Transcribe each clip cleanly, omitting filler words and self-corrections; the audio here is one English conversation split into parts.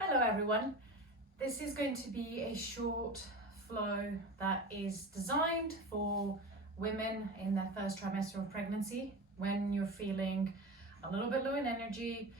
Hello everyone. This is going to be a short flow that is designed for women in their first trimester of pregnancy when you're feeling a little bit low in energy.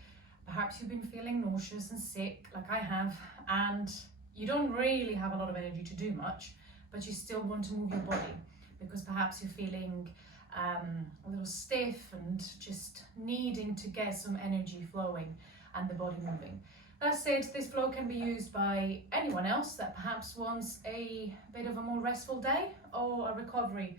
Perhaps you've been feeling nauseous and sick like I have, and you don't really have a lot of energy to do much, but you still want to move your body because perhaps you're feeling a little stiff and just needing to get some energy flowing and the body moving. That said, this flow can be used by anyone else that perhaps wants a bit of a more restful day or a recovery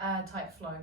type flow.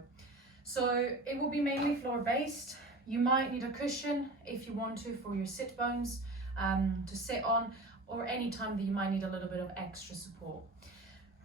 So it will be mainly floor based. You might need a cushion if you want to for your sit bones to sit on, or any time that you might need a little bit of extra support.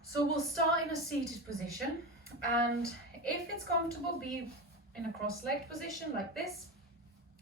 So we'll start in a seated position, and if it's comfortable, be in a cross-legged position like this.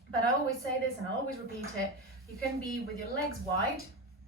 But I always say this and I always repeat it, you can be with your legs wide,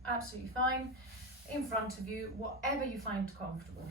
absolutely fine, in front of you, whatever you find comfortable.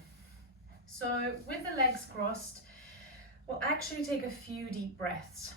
So with the legs crossed, we'll actually take a few deep breaths.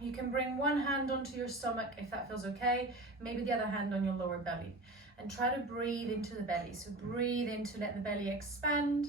You can bring one hand onto your stomach if that feels okay, maybe the other hand on your lower belly, and try to breathe into the belly. So breathe in to let the belly expand,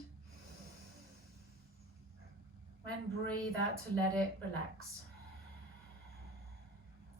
and breathe out to let it relax.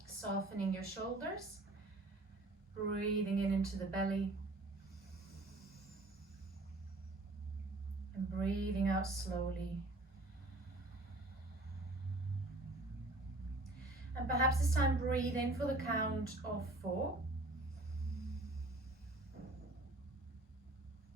Softening your shoulders, breathing in into the belly, and breathing out slowly. And perhaps this time breathe in for the count of 4.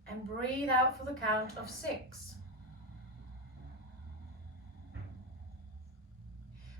And breathe out for the count of 6.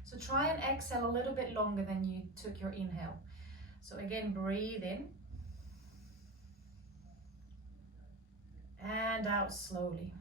So try and exhale a little bit longer than you took your inhale. So again, breathe in and out slowly.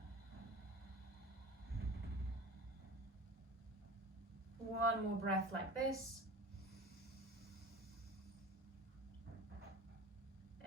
One more breath like this.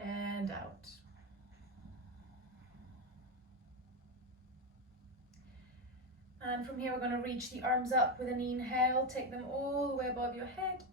And out. And from here, we're going to reach the arms up with an inhale, take them all the way above your head.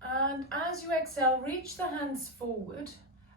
And as you exhale, reach the hands forward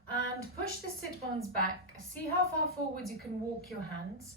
and push the sit bones back. See how far forward you can walk your hands.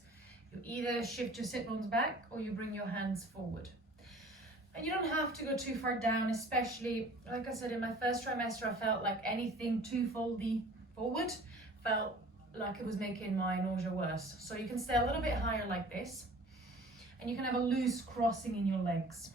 You either shift your sit bones back or you bring your hands forward. And you don't have to go too far down, especially, like I said, in my first trimester, I felt like anything too foldy forward felt like it was making my nausea worse. So you can stay a little bit higher like this, and you can have a loose crossing in your legs.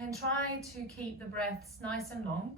And try to keep the breaths nice and long.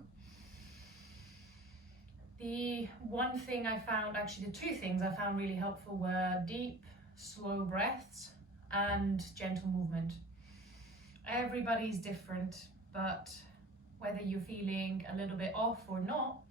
The one thing I found, actually the two things I found really helpful were deep, slow breaths and gentle movement. Everybody's different, but whether you're feeling a little bit off or not,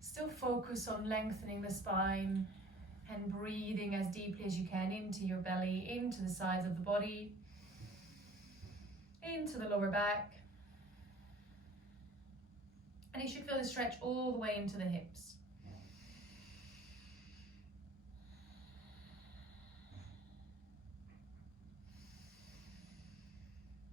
still focus on lengthening the spine and breathing as deeply as you can into your belly, into the sides of the body, into the lower back. And you should feel the stretch all the way into the hips.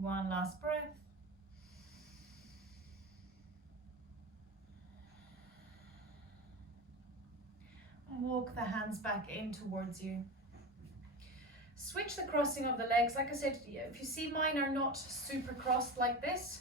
One last breath. Walk the hands back in towards you. Switch the crossing of the legs. Like I said, if you see mine are not super crossed like this,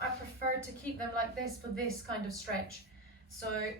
I prefer to keep them like this for this kind of stretch. So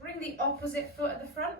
bring the opposite foot at the front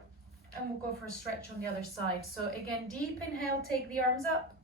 and we'll go for a stretch on the other side. So again, deep inhale, take the arms up.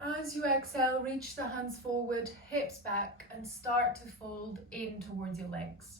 As you exhale, reach the hands forward, hips back, and start to fold in towards your legs.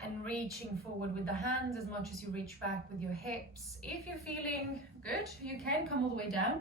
And reaching forward with the hands as much as you reach back with your hips. If you're feeling good, you can come all the way down,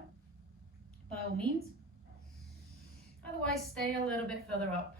by all means. Otherwise, stay a little bit further up.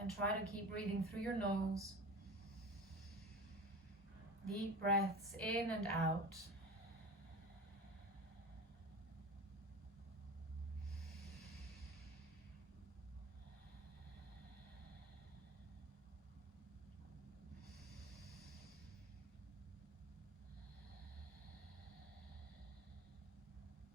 And try to keep breathing through your nose. Deep breaths in and out.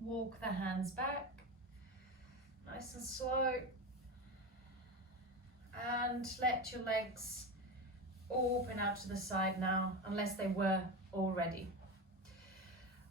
Walk the hands back, nice and slow. And let your legs open out to the side now, unless they were already.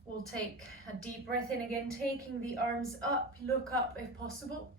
We'll take a deep breath in again, taking the arms up, look up if possible.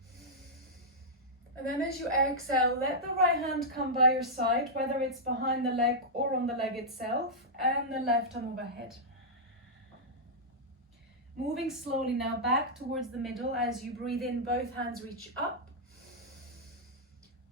And then as you exhale, let the right hand come by your side, whether it's behind the leg or on the leg itself, and the left arm overhead. Moving slowly now back towards the middle. As you breathe in, both hands reach up.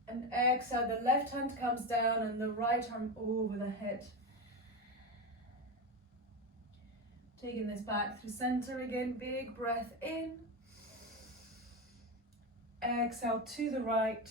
And exhale, the left hand comes down and the right arm over the head. Taking this back through center again, big breath in. Exhale to the right.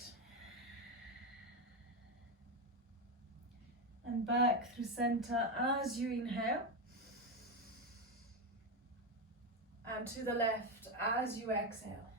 And back through center as you inhale. And to the left as you exhale.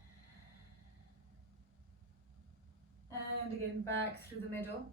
And again, back through the middle.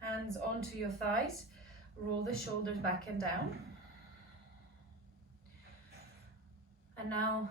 Hands onto your thighs. Roll the shoulders back and down. And now,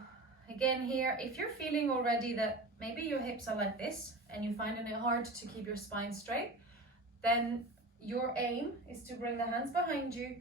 again here, if you're feeling already that maybe your hips are like this and you're finding it hard to keep your spine straight, then your aim is to bring the hands behind you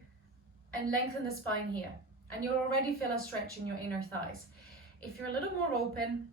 and lengthen the spine here. And you'll already feel a stretch in your inner thighs. If you're a little more open,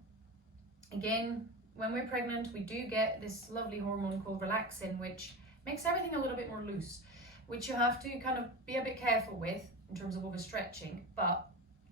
again, when we're pregnant, we do get this lovely hormone called relaxin, which makes everything a little bit more loose, which you have to kind of be a bit careful with in terms of overstretching, but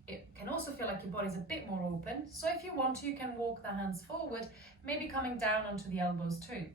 it can also feel like your body's a bit more open. So if you want to, you can walk the hands forward, maybe coming down onto the elbows too.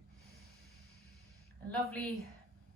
A lovely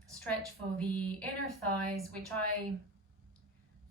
stretch for the inner thighs, which I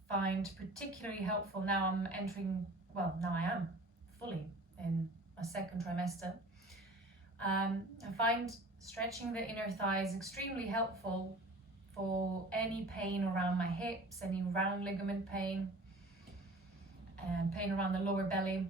find particularly helpful now I'm entering, well, now I am fully in a second trimester. I find stretching the inner thighs extremely helpful for any pain around my hips, any round ligament pain, and pain around the lower belly.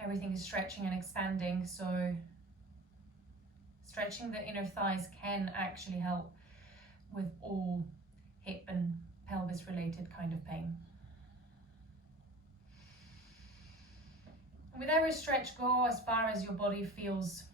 Everything is stretching and expanding, so stretching the inner thighs can actually help with all hip and pelvis related kind of pain. With every stretch, go as far as your body feels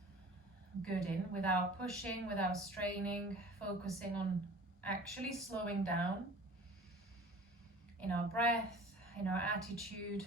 good in, without pushing, without straining, focusing on actually slowing down in our breath, in our attitude.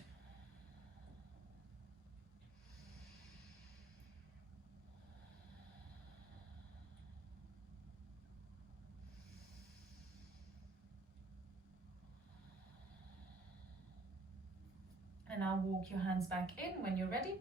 And now walk your hands back in when you're ready.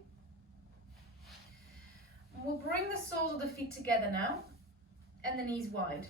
We'll bring the soles of the feet together now and the knees wide.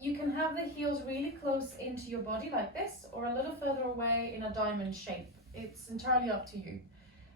You can have the heels really close into your body like this, or a little further away in a diamond shape. It's entirely up to you.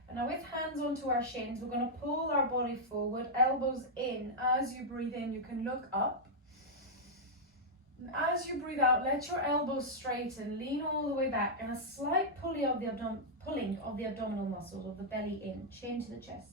And now with hands onto our shins, we're going to pull our body forward, elbows in. As you breathe in, you can look up. And as you breathe out, let your elbows straighten, lean all the way back, and a slight pulling of the abdominal muscles, of the belly in, chin to the chest.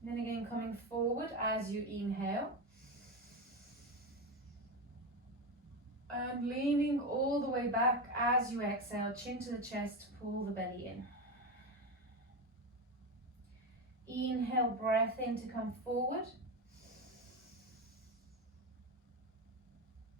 And then again, coming forward as you inhale. And leaning all the way back as you exhale, chin to the chest, pull the belly in. Inhale, breath in to come forward.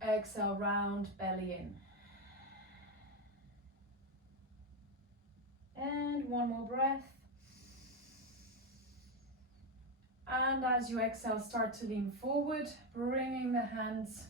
Exhale, round belly in. And one more breath. And as you exhale, start to lean forward, bringing the hands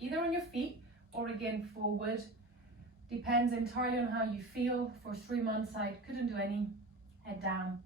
either on your feet or again forward. Depends entirely on how you feel. For 3 months, I couldn't do any head down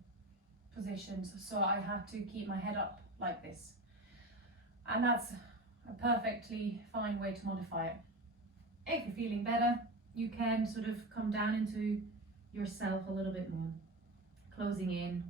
positions, so I had to keep my head up like this. And that's a perfectly fine way to modify it. If you're feeling better, you can sort of come down into yourself a little bit more, closing in,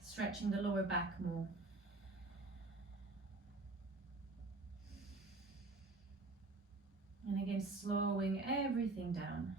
stretching the lower back more. And again, slowing everything down.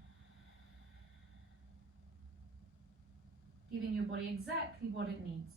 Giving your body exactly what it needs.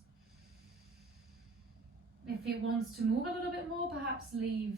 If it wants to move a little bit more, perhaps leave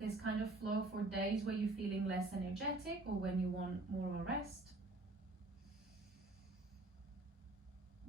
this kind of flow for days where you're feeling less energetic or when you want more of a rest.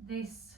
This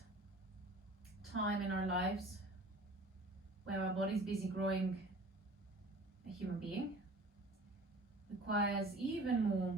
time in our lives where our body's busy growing a human being requires even more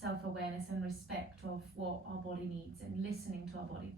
self-awareness and respect of what our body needs and listening to our body.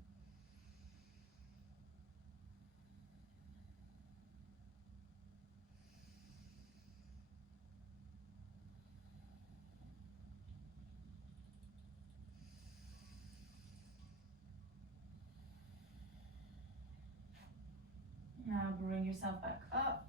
Now bring yourself back up.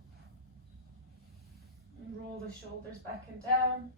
And roll the shoulders back and down.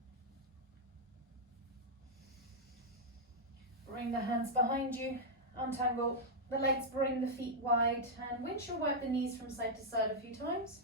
Bring the hands behind you. Untangle the legs, bring the feet wide, and windshield wipe the knees from side to side a few times.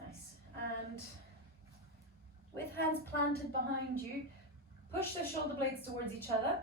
Nice. And with hands planted behind you, push the shoulder blades towards each other,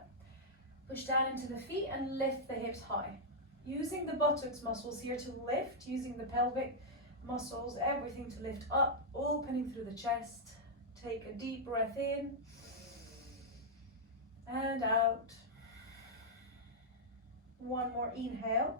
push down into the feet and lift the hips high. Using the buttocks muscles here to lift, using the pelvic muscles, everything to lift up, opening through the chest. Take a deep breath in and out. One more inhale.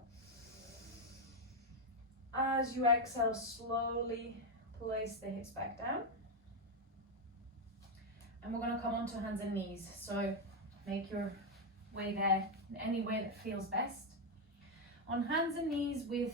As you exhale, slowly place the hips back down. And we're going to come onto hands and knees. So make your way there in any way that feels best. On hands and knees with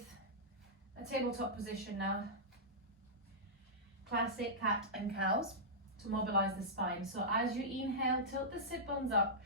a tabletop position now. Classic cat and cows to mobilize the spine. So as you inhale, tilt the sit bones up.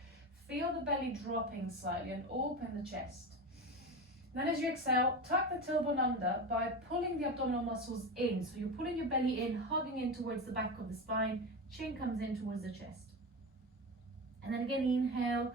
Feel the belly dropping slightly and open the chest. Then as you exhale, tuck the tailbone under by pulling the abdominal muscles in. So you're pulling your belly in, hugging in towards the back of the spine. Chin comes in towards the chest. And then again, inhale,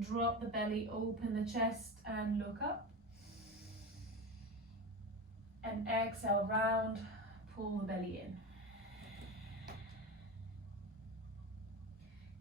drop the belly, open the chest and look up. And exhale, round, pull the belly in.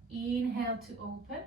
Inhale to open.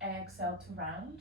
Exhale to round.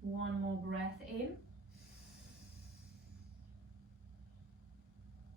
One more breath in.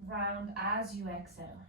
Round as you exhale.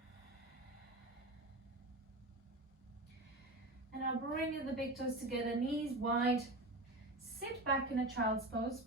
And now bring the big toes together, knees wide. Sit back in a child's pose.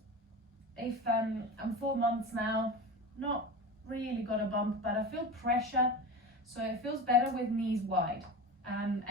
If I'm 4 months now, not really got a bump, but I feel pressure. So it feels better with knees wide.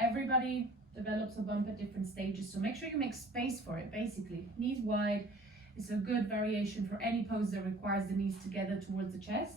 Everybody develops a bump at different stages, so make sure you make space for it, basically. Knees wide is a good variation for any pose that requires the knees together towards the chest.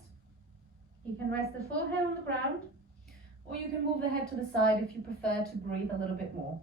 You can rest the full head on the ground, or you can move the head to the side if you prefer to breathe a little bit more.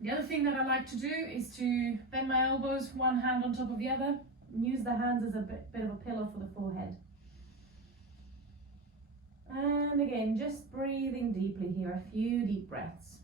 The other thing that I like to do is to bend my elbows, one hand on top of the other, and use the hands as a bit of a pillow for the forehead. And again, just breathing deeply here, a few deep breaths.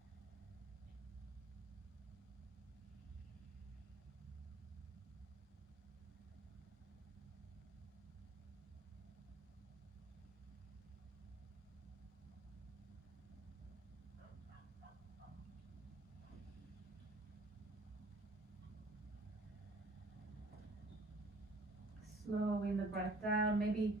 Slowing the breath down, maybe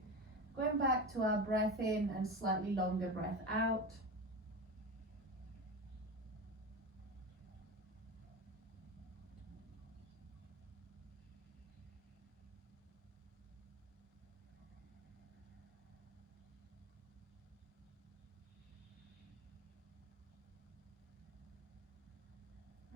going back to our breath in and slightly longer breath out.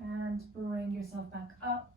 And bring yourself back up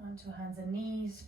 onto hands and knees.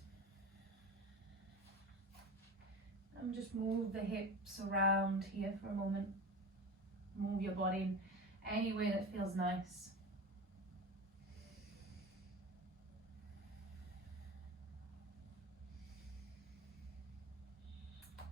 And just move the hips around here for a moment. Move your body in any way that feels nice.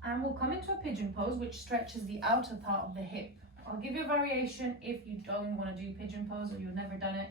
And we'll come into a pigeon pose, which stretches the outer part of the hip. I'll give you a variation if you don't want to do pigeon pose or you've never done it.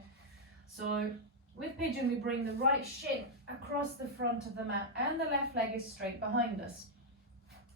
So with pigeon, we bring the right shin across the front of the mat and the left leg is straight behind us.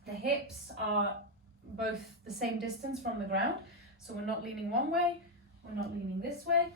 The hips are both the same distance from the ground, so we're not leaning one way, we're not leaning this way,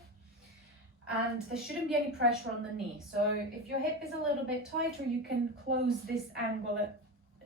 and there shouldn't be any pressure on the knee. So if your hip is a little bit tighter, you can close this angle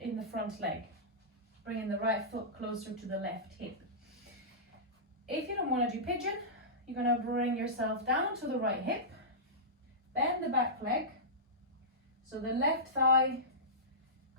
in the front leg, bringing the right foot closer to the left hip. If you don't want to do pigeon, you're going to bring yourself down to the right hip, bend the back leg, so the left thigh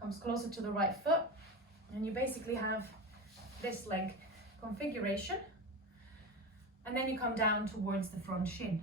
comes closer to the right foot, and you basically have this leg configuration, and then you come down towards the front shin.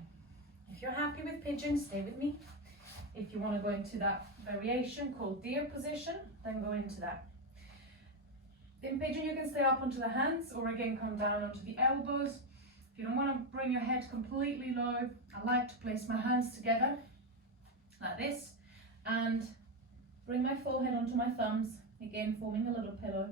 If you're happy with pigeon, stay with me. If you want to go into that variation called deer position, then go into that. In pigeon, you can stay up onto the hands or again come down onto the elbows. If you don't want to bring your head completely low, I like to place my hands together like this and bring my forehead onto my thumbs, again forming a little pillow.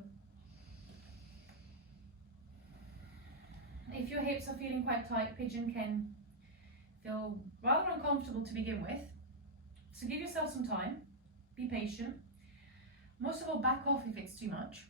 If your hips are feeling quite tight, pigeon can feel rather uncomfortable to begin with. So give yourself some time, be patient. Most of all, back off if it's too much.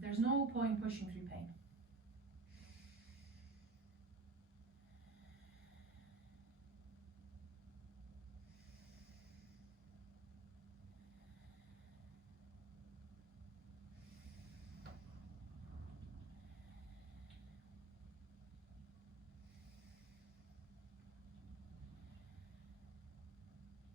There's no point pushing through pain.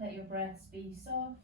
Let your breaths be soft.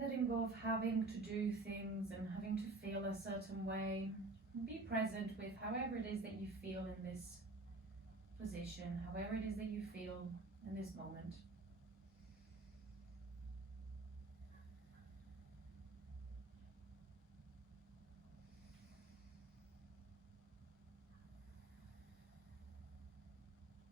Letting go of having to do things and having to feel a certain way. Be present with however it is that you feel in this position, however it is that you feel in this moment.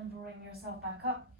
And bring yourself back up.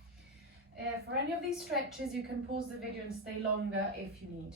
For any of these stretches, you can pause the video and stay longer if you need.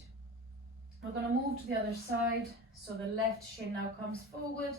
We're going to move to the other side. So the left shin now comes forward,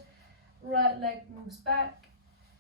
right leg moves back.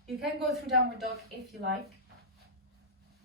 You can go through downward dog if you like.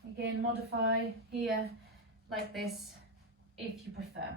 Again, modify here like this if you prefer.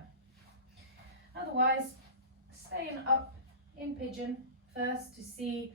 Otherwise, staying up in pigeon first to see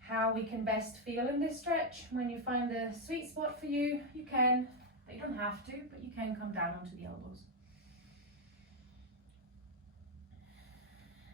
how we can best feel in this stretch. When you find the sweet spot for you, you can, but you don't have to, but you can come down onto the elbows.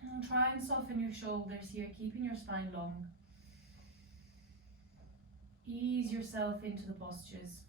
And try and soften your shoulders here, keeping your spine long. Ease yourself into the postures.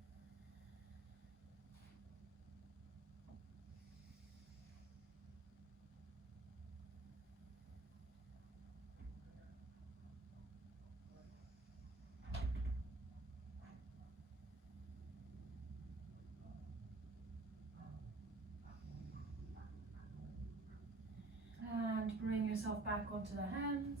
And bring yourself back onto the hands.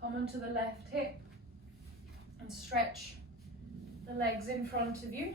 Come onto the left hip and stretch the legs in front of you.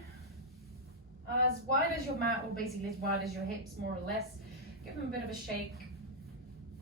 As wide as your mat, or basically as wide as your hips, more or less. Give them a bit of a shake.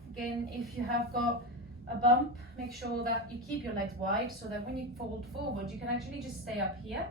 Again, if you have got a bump, make sure that you keep your legs wide so that when you fold forward, you can actually just stay up here,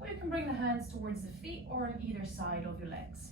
or you can bring the hands towards the feet or on either side of your legs.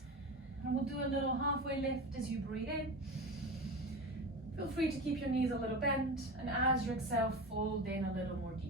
And we'll do a little halfway lift as you breathe in. Feel free to keep your knees a little bent, and as you exhale, fold in a little more deeply.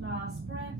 Last breath.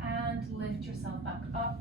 And lift yourself back up.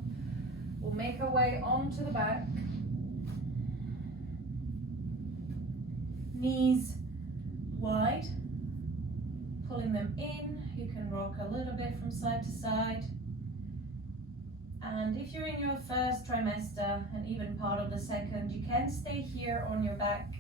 We'll make our way onto the back. Knees wide, pulling them in. You can rock a little bit from side to side. And if you're in your first trimester and even part of the second, you can stay here on your back,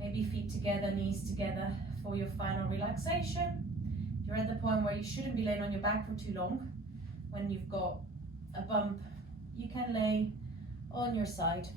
maybe feet together, knees together for your final relaxation. If you're at the point where you shouldn't be laying on your back for too long, when you've got a bump, you can lay on your side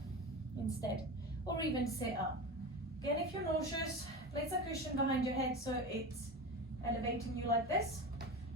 instead, or even sit up. Again, if you're nauseous, place a cushion behind your head so it's elevating you like this.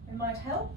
It might help.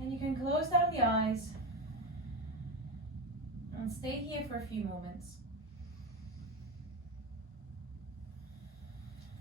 And you can close down the eyes and stay here for a few moments.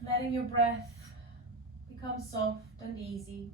Letting your breath become soft and easy.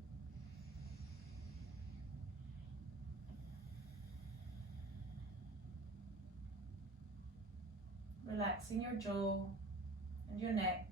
Relaxing your jaw and your neck.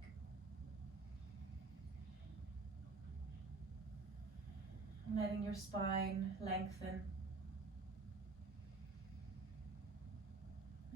And letting your spine lengthen.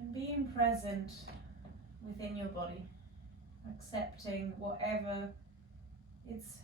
And being present within your body. Accepting whatever is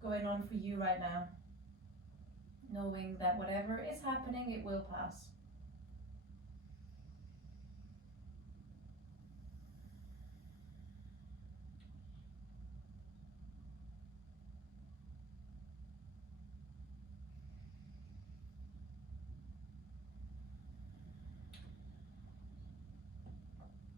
going on for you right now. Knowing that whatever is happening, it will pass.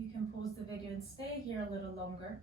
You can pause the video and stay here a little longer.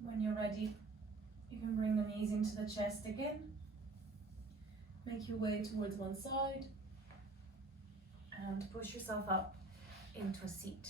When you're ready, you can bring the knees into the chest again. Make your way towards one side and push yourself up into a seat.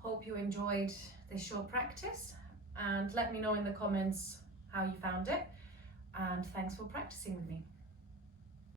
Hope you enjoyed this short practice, and let me know in the comments how you found it. And thanks for practicing with me.